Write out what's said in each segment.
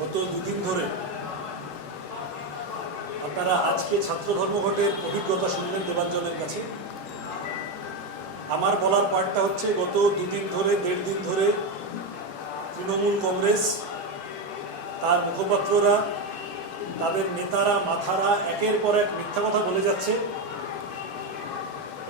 গত দুদিন ধরে আপনারা আজকে ছাত্র ধর্মঘটের অভিজ্ঞতা শুনলেন দেবাঞ্জনের কাছে। আমার বলার পার্টটা হচ্ছে গত দুদিন ধরে দেড় দিন ধরে তৃণমূল কংগ্রেস তার মুখপাত্ররা তাদের নেতারা মাথারা একের পর এক মিথ্যা কথা বলে যাচ্ছে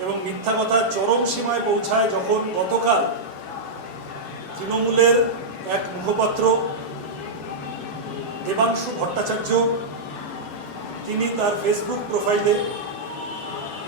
এবং মিথ্যা কথা চরম সীমায় পৌঁছায় যখন গতকাল তৃণমূলের এক মুখপাত্র দেবাংশু ভট্টাচার্য তিনি তার ফেসবুক প্রোফাইলে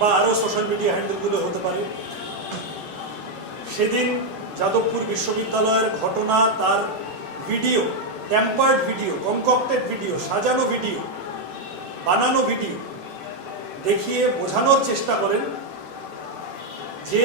বা আরও সোশ্যাল মিডিয়া হ্যান্ডেলগুলো হতে পারে সেদিন যাদবপুর বিশ্ববিদ্যালয়ের ঘটনা তার ভিডিও, ট্যাম্পার্ড ভিডিও, কনকক্টেড ভিডিও, সাজানো ভিডিও, বানানো ভিডিও দেখিয়ে বোঝানোর চেষ্টা করেন যে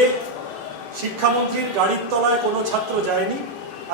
শিক্ষামন্ত্রীর গাড়ির তলায় কোনো ছাত্র যায়নি,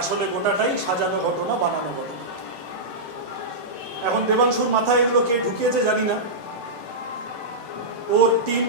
আসলে গোটাটাই সাজানো ঘটনা, বানানো ঘটনা। এখন দেবাংশুর মাথায় এগুলো কে ঢুকিয়েছে জানি না, ওর টিম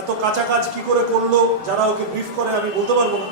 এত কাঁচা কাজ কি করে করলো যারা ওকে ব্রিফ করে আমি বলতে পারবো না।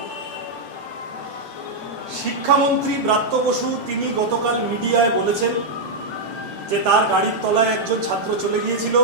শিক্ষামন্ত্রী ব্রাত্য বসু তিনি গতকাল মিডিয়ায় বলেছেন যে তার গাড়ির তলায় একজন ছাত্র চলে গিয়েছিল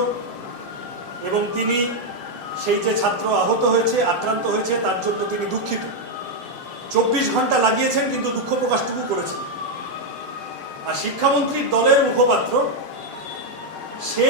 এবং তিনি সেই যে ছাত্র আহত হয়েছে, আক্রান্ত হয়েছে তার জন্য তিনি দুঃখিত। 24 ঘন্টা লাগিয়েছেন কিন্তু দুঃখ প্রকাশটুকু করেছেন। আর শিক্ষামন্ত্রীর দলের মুখপাত্র সে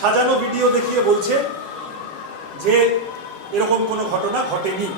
সাজানো ভিডিও দেখিয়ে বলছে যে এরকম কোনো ঘটনা ঘটেনি।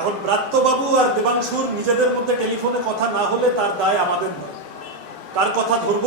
এখন ব্রাত্যবাবু আর দেবাংশুর নিজেদের মধ্যে টেলিফোনে কথা না হলে তার দায় আমাদের নয়। কার কথা ধরব?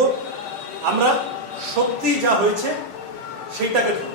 আমরা সত্যি যা হয়েছে সেইটাকে ধরব।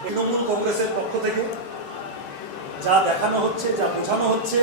তৃণমূল কংগ্রেসের পক্ষ থেকে যা দেখানো হচ্ছে, যা বোঝানো হচ্ছে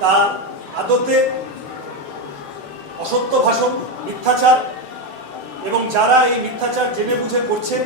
তা আদতে অসত্য ভাষণ, মিথ্যাচার, এবং যারা এই মিথ্যাচার জেনে বুঝে করছে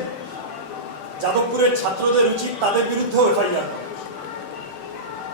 যাদবপুরের ছাত্রদের উচিত তাদের বিরুদ্ধেও এফআইআর করা।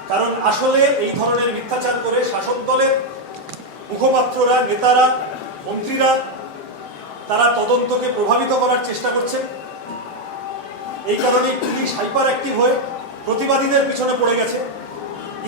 কারণ আসলে এই ধরনের মিথ্যাচার করে শাসক দলের মুখপাত্ররা, নেতারা, মন্ত্রীরা তারা তদন্তকে প্রভাবিত করার চেষ্টা করছেন। এই কারণেই পুলিশ হাইপার অ্যাক্টিভ হয়ে প্রতিবাদীদের পিছনে পড়ে গেছে,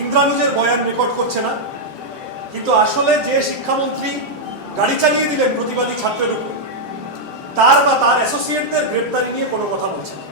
ইন্দ্রানুজের বয়ান রেকর্ড করছে না। কিন্তু আসলে যে শিক্ষামন্ত্রী গাড়ি চালিয়ে দিলেন প্রতিবাদী ছাত্রের উপর, তার বা তার অ্যাসোসিয়েটদের গ্রেপ্তারি নিয়ে কোনো কথা বলছে না।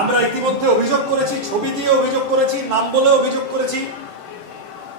আমরা ইতিমধ্যে অভিযোগ করেছি, ছবি দিয়ে অভিযোগ করেছি, নাম বলে অভিযোগ করেছি।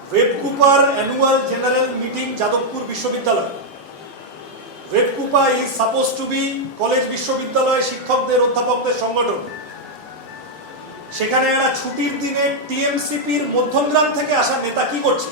ওয়েবকুপার অ্যানুয়াল জেনারেল মিটিং যাদবপুর বিশ্ববিদ্যালয়। ওয়েবকুপা is suppose to be college বিশ্ববিদ্যালয় শিক্ষকদের, অধ্যাপকদের সংগঠন। সেখানে এরা ছুটির দিনে টিএমসিপির মধ্যমগ্রাম থেকে আসা নেতা কি করছে?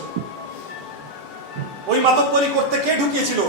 ওই মাতব্বরি করতে কে ঢুকিয়েছিল?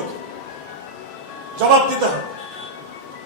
জবাব দিতে হবে।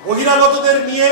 বহিরাগতদের নিয়ে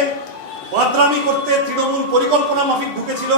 বাদরামি করতে তৃণমূল পরিকল্পনা মাফিক ঢুকেছিল।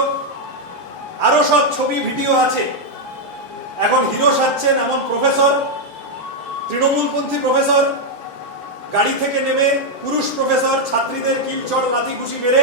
আরো সব ছবি ভিডিও আছে। এখন হিরো সাজছেন এমন প্রফেসর, তৃণমূলপন্থী প্রফেসর গাড়ি থেকে নেমে পুরুষ প্রফেসর ছাত্রীদের কিলচড় লাথি ঘুষি মেরে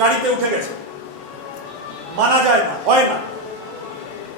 গাড়িতে উঠে গেছে। মানা যায় না, হয় না।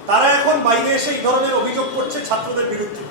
তারা এখন বাইরে এসে এই ধরনের অভিযোগ করছে ছাত্রদের বিরুদ্ধে।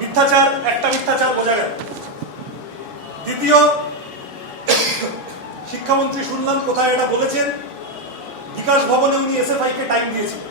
মিথ্যাচার, একটা মিথ্যাচার বোঝা গেল। দ্বিতীয়, শিক্ষামন্ত্রী শুনলাম কোথায় এটা বলেছেন, বিকাশ ভবনে উনি এসএফআই কে টাইম দিয়েছিলেন।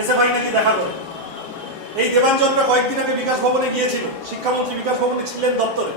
এসএফআই নাকি দেখা করে। এই দেবাঞ্জনরা কয়েকদিন আগে বিকাশ ভবনে গিয়েছিল, শিক্ষামন্ত্রী বিকাশ ভবনে ছিলেন দপ্তরে।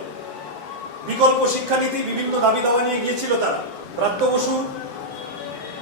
বিকল্প শিক্ষানীতি, বিভিন্ন দাবি দাওয়া নিয়ে গিয়েছিল তারা। ব্রাত্য বসু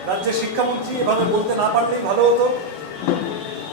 রাজ্যের শিক্ষামন্ত্রী এভাবে বলতে না পারলেই ভালো হতো,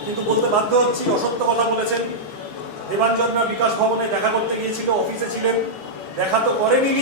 কিন্তু বলতে বাধ্য হচ্ছি। অসত্য কথা বলেছেন। দেবাঞ্জনরা বিকাশ ভবনে দেখা করতে গিয়েছিল, অফিসে ছিলেন, দেখা তো করেনি।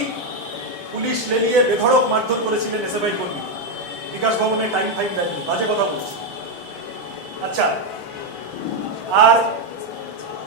পুলিশ লেলিয়ে বেধড়ক মারধর করেছিলেন এসএফআই কর্মী। বিকাশ ভবনে টাইম ফাইম দেয়নি, বাজে কথা বলছে। আচ্ছা, আর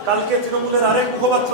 কালকে তৃণমূলের আরেক মুখপাত্র,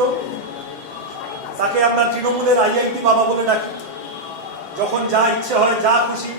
তাকে আমরা তৃণমূলের আইআইটি বাবা বলে ডাকি। যখন যা ইচ্ছে হয়, যা খুশি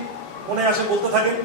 মনে আসে বলতে থাকেন।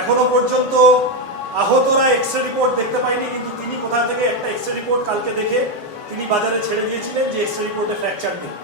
এখনো পর্যন্ত আহতরা এক্সরে রিপোর্ট দেখতে পায়নি, কিন্তু তিনি কোথা থেকে একটা এক্সরে রিপোর্ট কালকে দেখে তিনি বাজারে ছেড়ে দিয়েছিলেন যে এক্সরে রিপোর্টে ফ্র্যাকচার নেই।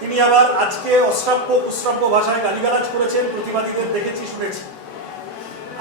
তিনি আবার আজকে অশ্রাব্য কুশ্রাব্য ভাষায় গালিগালাজ করেছেন প্রতিবাদীদের, দেখেছি, শুনেছি।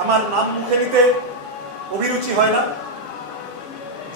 আমার নাম মুখে নিতে অভিরুচি হয় না।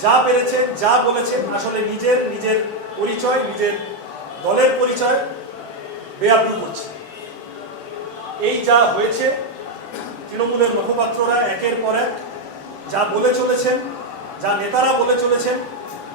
যা পেরেছেন, যা বলেছেন, আসলে নিজের পরিচয়, নিজের দলের পরিচয় বেআব্রু করছে। এই যা হয়েছে তৃণমূলের মুখপাত্ররা একের পর এক যা বলে চলেছেন, যা নেতারা বলে চলেছেন,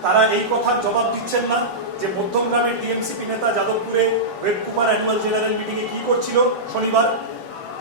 তারা এই কথার জবাব দিচ্ছেন না যে মধ্যমগ্রামের টিএমসিপি নেতা যাদবপুরে ওয়েবকুমার অ্যানুয়াল জেনারেল মিটিংয়ে কি করছিল শনিবার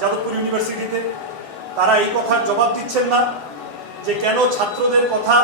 যাদবপুর ইউনিভার্সিটিতে। তারা এই কথার জবাব দিচ্ছেন না যে কেন ছাত্রদের কথা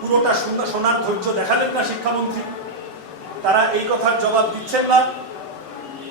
পুরোটা শোনার ধৈর্য দেখালেন না শিক্ষামন্ত্রী। তারা এই কথার জবাব দিচ্ছেন না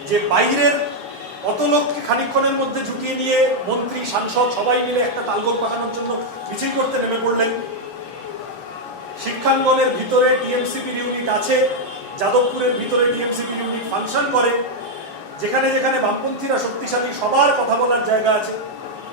যে বাইরের অত লোককে খানিকক্ষণের মধ্যে ঝুঁকিয়ে নিয়ে মন্ত্রী সাংসদ সবাই মিলে একটা তালগোল পাকানোর জন্য মিছিল করতে নেমে পড়লেন। শিক্ষাঙ্গনের ভিতরে টিএমসিপি ইউনিট আছে, যাদবপুরের ভিতরে টিএমসিপি ইউনিট ফাংশন করে, যেখানে যেখানে বামপন্থীরা শক্তিশালী সবার কথা বলার জায়গা আছে।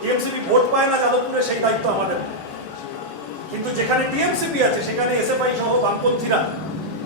টিএমসিপি ভোট পায় না যাদবপুরে, সেই দায়িত্ব আমাদের, কিন্তু যেখানে টিএমসিপি আছে সেখানে এসএফআই সহ বামপন্থীরা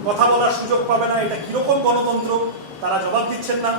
কথা বলার সুযোগ পাবে না। এটা কিরকম গণতন্ত্র তারা জবাব দিচ্ছেন না।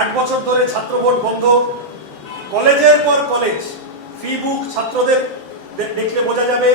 8 বছর ধরে ছাত্র ভোট বন্ধ, কলেজের পর কলেজ ফি বুক ছাত্রদের দেখলে বোঝা যাবে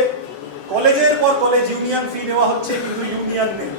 কলেজের পর কলেজ ইউনিয়ন ফি নেওয়া হচ্ছে, কিন্তু ইউনিয়ন নেই।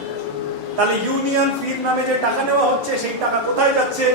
তাহলে ইউনিয়ন ফির নামে যে টাকা নেওয়া হচ্ছে সেই টাকা কোথায় যাচ্ছে?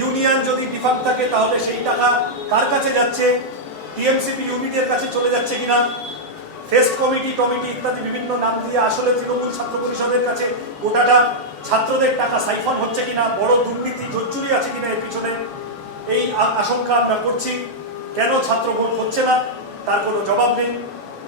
ইউনিয়ন যদি বিভাগ থাকে তাহলে সেই টাকা কার কাছে যাচ্ছে? টিএমসিপি ইউনিটের কাছে চলে যাচ্ছে কিনা? ফেস্ট কমিটি টমিটি ইত্যাদি বিভিন্ন নাম দিয়ে আসলে তৃণমূল ছাত্র পরিষদের কাছে গোটাটা ছাত্রদের টাকা সাইফন হচ্ছে কিনা, বড় দুর্নীতি জোচ্চুরি আছে কিনা এর পিছনে, এই আশঙ্কা আমরা করছি। কেন ছাত্র ভোট হচ্ছে না তার কোনো জবাব নেই।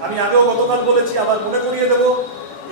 আমি আগেও গতকাল বলেছি, আবার মনে করিয়ে দেব,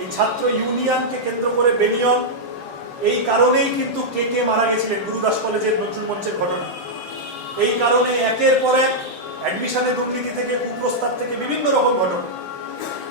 এই ছাত্র ইউনিয়নকে কেন্দ্র করে বেনিয়ন, এই কারণেই কিন্তু কে মারা গেছিলেন গুরুদাস কলেজের নজরুল মঞ্চের ঘটনা। এই কারণে একের পর এক অ্যাডমিশনে দুর্নীতি থেকে কুপ্রস্তাব থেকে বিভিন্ন রকম ঘটনা।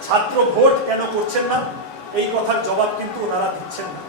ছাত্র ভোট কেন করছেন না এই কথার জবাব কিন্তু ওনারা দিচ্ছেন না।